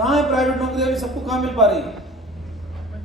कहाँ है प्राइवेट नौकरी? अभी सबको कहाँ मिल पा रही है?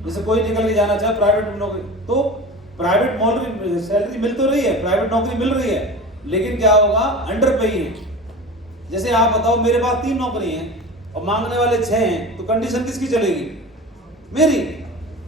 जैसे कोई निकल के जाना चाहे प्राइवेट नौकरी, तो प्राइवेट नौकरी सैलरी मिल तो रही है, प्राइवेट नौकरी मिल रही है, लेकिन क्या होगा? अंडर पे ही है। जैसे आप बताओ मेरे पास 3 नौकरी हैं और मांगने वाले 6 हैं, तो कंडीशन किसकी चलेगी? मेरी।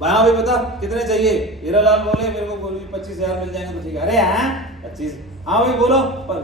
भाई बता कितने चाहिए? हीरालाल बोले मेरे को 25,000 मिल जाएंगे तो ठीक है। अरे हाँ 25, हाँ भाई बोलो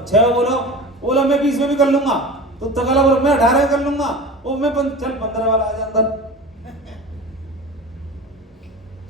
6 बोलो, बोला मैं 20 में भी कर लूंगा, तो तगला बोलो मैं 18 में कर लूंगा, वो मैं चल 15 वाला आ जा अंदर।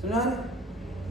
सुना रहे?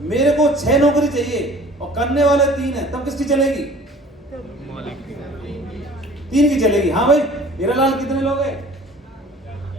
मेरे को 6 नौकरी चाहिए और करने वाले 3 है, तब किसकी चलेगी? 3 की चलेगी। हाँ भाई हीरालाल कितने लोग हैं?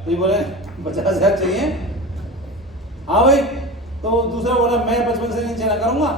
तो ये बोले 50,000 चाहिए। हाँ भाई, तो दूसरा बोला मैं 55 से नीचे ना करूंगा,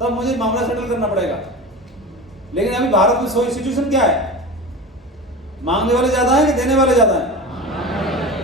तब मुझे मामला सेटल करना पड़ेगा। लेकिन अभी भारत में सिचुएशन क्या है? मांगने वाले ज्यादा है कि देने वाले ज्यादा है?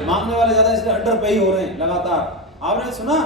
मांगने वाले ज्यादा, इसलिए अंडर पे ही हो रहे हैं लगातार। आपने सुना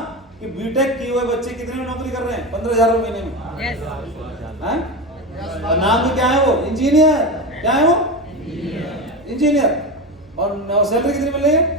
कि बीटेक किए हुए बच्चे कितने में नौकरी कर रहे हैं? 15,000 रुपए महीने में। और नाम भी क्या है? वो इंजीनियर। क्या है वो? इंजीनियर। और सैलरी कितनी मिल रही है?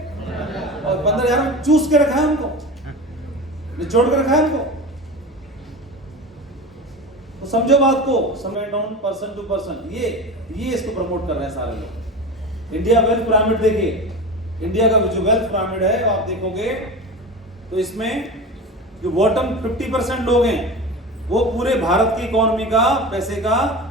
और 15,000 में चूस के रखा है उनको, निचोड़ के रखा है उनको। तो समझो बात को, समय डाउन पर्सन टू पर्सन, ये इसको प्रमोट कर रहे हैं सारे लोग। इंडिया वेल्थ पिरामिड देखिए, इंडिया का जो वेल्थ पिरामिड है आप देखोगे तो इसमें जो बॉटम 50% लोग हैं वो पूरे भारत की इकोनॉमी का, पैसे का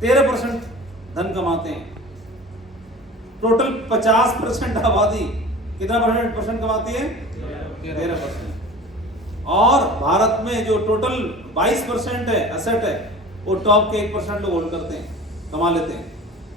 13% धन कमाते हैं। टोटल 50% आबादी कितना परसेंट कमाती है? 13%। और भारत में जो टोटल 22% है एसेट है, वो टॉप के 1% लोग होल्ड करते हैं, कमा लेते हैं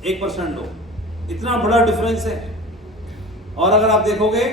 1% लोग। इतना बड़ा डिफरेंस है। और अगर आप देखोगे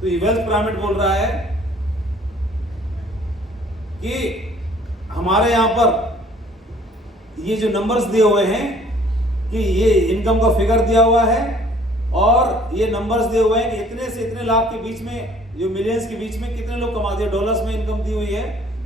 तो ये वेल्थ पिरामिड बोल रहा है कि हमारे यहां पर ये जो नंबर्स दिए हुए हैं कि ये इनकम का फिगर दिया हुआ है और ये नंबर्स दिए हुए हैं कि इतने से इतने लाख के बीच में, जो मिलियंस के बीच में कितने लोग कमाते हैं। डॉलर्स में इनकम दी हुई है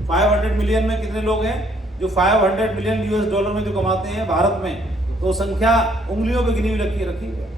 500 मिलियन में कितने लोग हैं जो 500 मिलियन यूएस डॉलर में जो कमाते हैं भारत में, तो संख्या उंगलियों पे गिनी हुई रखी है।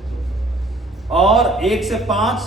और 1 से 5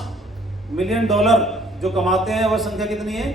मिलियन डॉलर जो कमाते हैं वह संख्या कितनी है?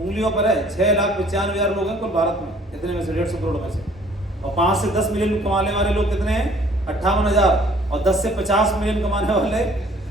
उंगलियों पर है। 6,95,000 लोग हैं कुल भारत में, इतने में से 150 करोड़ में से। और 5 से 10 मिलियन कमाने वाले लोग कितने हैं? 58,000। और 10 से 50 मिलियन कमाने वाले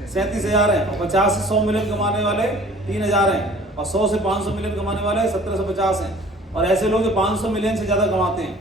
37,000 हैं। और 50 से 100 मिलियन कमाने वाले 3,000 हैं। और 100 से 500 मिलियन कमाने वाले 1750 हैं। और ऐसे लोग जो 500 मिलियन से ज्यादा कमाते हैं,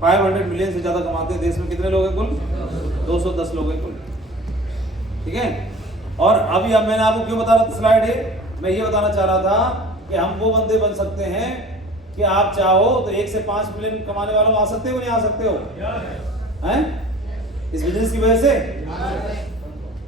500 मिलियन से ज्यादा कमाते हैं, देश में कितने लोग हैं कुल? 210 लोग हैं कुल। ठीक है। और अभी अब मैंने आपको क्यों बता रहा था स्लाइड है, मैं ये बताना चाह रहा था कि हम वो बंदे बन सकते हैं कि आप चाहो तो 1 से 5 मिलियन कमाने वालों आ सकते हो, नहीं आ सकते हो? हैं? इस बिजनेस की वजह से,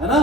है ना?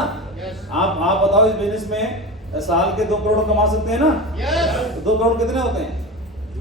आप बताओ, इस बिजनेस में साल के 2 करोड़ कमा सकते हैं ना? तो 2 करोड़ कितने होते हैं?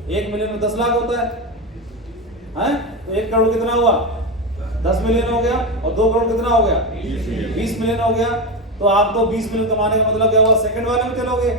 1 मिलियन में 10 लाख होता है, तो 1 करोड़ कितना हुआ? 10 मिलियन हो गया। और 2 करोड़ कितना हो गया? 20 मिलियन हो गया। तो आप तो 20 मिलियन कमाने का मतलब क्या हुआ? सेकंड वाले में चलोगे?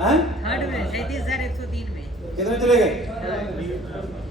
थर्ड में 37,103 में कितने चले गए?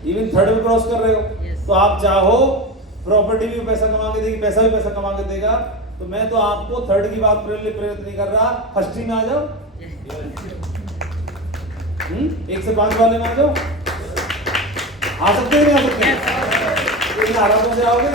इवन थर्ड में क्रॉस कर रहे हो। तो आप चाहो प्रॉपर्टी भी पैसा कमा के देगी, पैसा भी पैसा कमा के देगा। तो मैं तो आपको थर्ड की बात प्रेरित नहीं कर रहा, फर्स्ट ही में आ जाओ। 1 से 5 वाले में आ जाओ। आ सकते हैं, नहीं आ सकते? इन हालातों से आओगे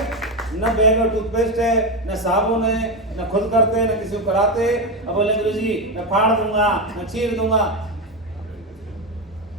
ना, बैग में टूथपेस्ट है, न साबुन है, न खुद करते, न किसी को कराते। अब बोले गुरुजी मैं फाड़ दूंगा, मैं चीर दूंगा।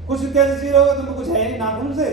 कुछ कैसे चीरोगे? तुमको कुछ है नहीं नाखून से।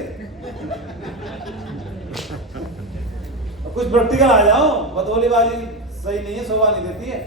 कुछ प्रैक्टिकल आ जाओ, बतौलीबाजी सही नहीं है, शोभा नहीं देती है।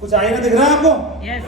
कुछ आईना दिख रहा है आपको? यस।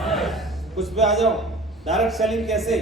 कुछ पे आ जाओ। डायरेक्ट सेलिंग कैसे?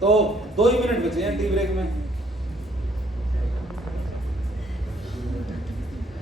तो 2 ही मिनट बचे हैं टी ब्रेक में।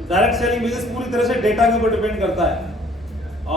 डायरेक्ट सेलिंग बिजनेस पूरी तरह से डेटा के ऊपर डिपेंड करता है।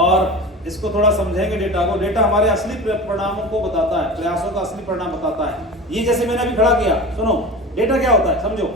और इसको थोड़ा समझेंगे डेटा को। डेटा हमारे असली परिणामों को बताता है, प्रयासों का असली परिणाम बताता है। ये जैसे मैंने अभी खड़ा किया, सुनो डेटा क्या होता है समझो।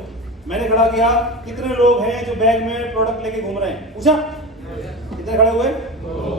मैंने खड़ा किया, कितने लोग हैं जो बैग में प्रोडक्ट लेके घूम रहे हैं? पूछा कितने खड़े हुए? 2।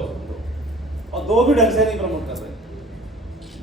और 2 भी ढंग से नहीं प्रमोट कर रहे,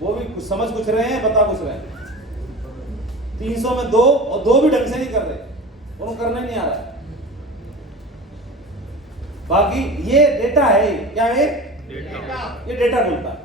वो भी कुछ समझ कुछ रहे हैं, बता कुछ रहे हैं। 300 में 2 और 2 भी ढंग से नहीं कर रहे। उनको करना ही नहीं आ रहा है। बाकी ये डेटा है, क्या है? ये डेटा बोलता है।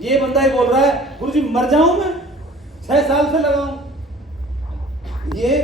ये बंदा ही बोल रहा है गुरुजी मर जाऊं मैं, 6 साल से लगा हूं। ये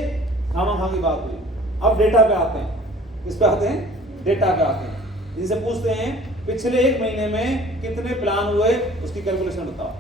खामा की बात हुई। अब डेटा पे आते हैं। किस पे आते हैं? डेटा पे आते हैं। इनसे पूछते हैं पिछले 1 महीने में कितने प्लान हुए, उसकी कैलकुलेशन बताओ।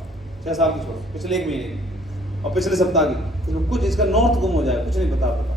6 साल की छोड़ो, पिछले 1 महीने की और पिछले सप्ताह की। तो कुछ इसका नॉर्थ गुम हो जाए, कुछ नहीं बता पता।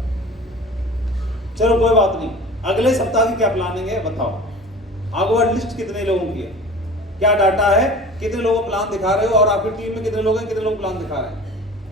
चलो कोई बात नहीं, अगले सप्ताह की क्या प्लानिंग है बताओ। आगवर्ड लिस्ट कितने लोगों की है, क्या डाटा है, कितने लोगों को प्लान दिखा रहे हो, और आपकी टीम में कितने लोग हैं, कितने लोग प्लान दिखा रहे हैं,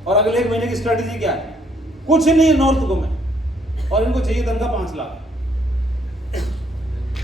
और अगले 1 महीने की स्ट्रेटेजी क्या है। कुछ नहीं है, नॉर्थ गुम है। और इनको चाहिए तनख्वाह 5 लाख।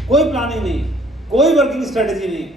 कोई प्लानिंग नहीं, कोई वर्किंग स्ट्रेटेजी नहीं,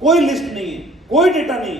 कोई लिस्ट नहीं है, कोई डेटा नहीं,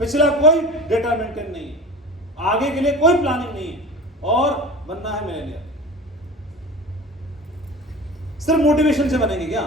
पिछला कोई डेटा मेंटेन नहीं, आगे के लिए कोई प्लानिंग नहीं, और बनना है मिलेनियर। सिर्फ मोटिवेशन से बनेंगे क्या?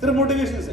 सिर्फ मोटिवेशन से,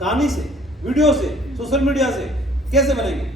कहानी से, वीडियो से, सोशल मीडिया से कैसे बनेंगे?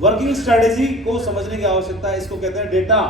वर्किंग स्ट्रेटेजी को समझने की आवश्यकता है। इसको कहते हैं डेटा।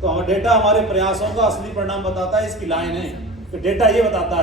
तो डेटा हमारे प्रयासों का असली परिणाम बताता है। इसकी लाइन है तो डेटा ये बताता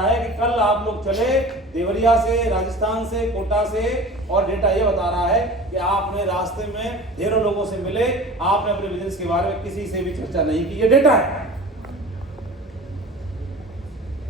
है कि कल आप लोग चले देवरिया से, राजस्थान से, कोटा से, और डेटा ये बता रहा है कि आपने रास्ते में ढेरों लोगों से मिले, आपने अपने बिजनेस के बारे में किसी से भी चर्चा नहीं की। ये डेटा है,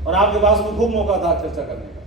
और आपके पास में खूब मौका था चर्चा करने का।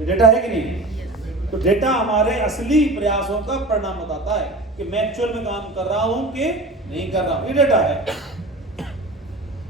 ये डेटा है कि नहीं? तो डेटा हमारे असली प्रयासों का परिणाम बताता है कि मैं एक्चुअल में काम कर रहा हूं कि नहीं कर रहा हूं। ये डेटा है।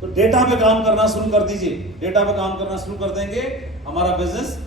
तो डेटा पे काम करना शुरू कर दीजिए। डेटा पे काम करना शुरू कर देंगे, हमारा बिजनेस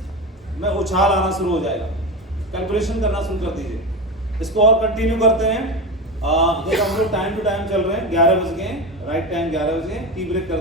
में उछाल आना शुरू हो जाएगा। कैलकुलेशन करना शुरू कर दीजिए। इसको और कंटिन्यू करते हैं। देखो हम लोग टाइम टू टाइम चल रहे हैं। 11 बज गए, राइट टाइम 11 बजे, टी ब्रेक कर